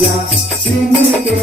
राजा जिनके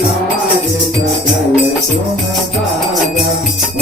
काज सकल तुम काजा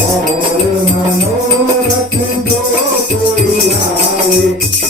और मनोरथ जो कोई आवे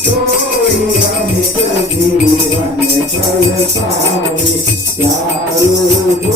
कोई अमित जीवन फल पावे चारों जुग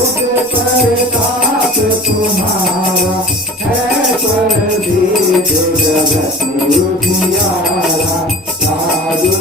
प्रताप तुम्हारा है परदीप जगत उजियारा साधु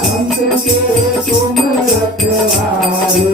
संत के तुम रखवारे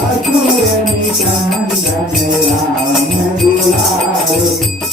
असुर निकंदन राम दुलारे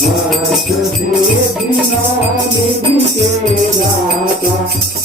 वस्त सिद्धि निधि के दाता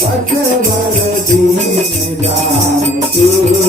पथवर दीन जानकी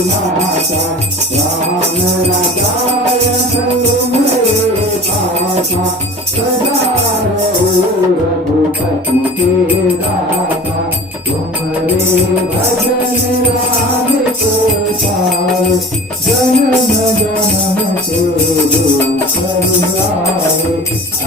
माता राम रसायन तुम्हारे पासा सदा रहो रघुपति के दाता तुम्हारे भजन राम को पाए जन्म जन्म के दुख हराए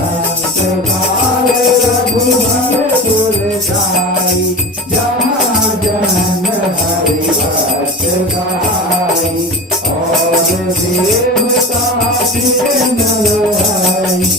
अंत काल रघुवर पुर जाई जहाँ जन्म हरि भक्त गाई और देवता सिर नरवाई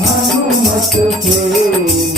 हनुमत के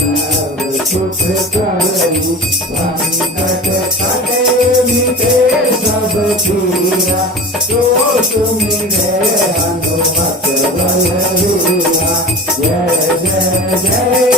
नर सुख करई संकट कटे मिटे सब पीरा तो तुमरे हनुमत बलवीरा जय जय जय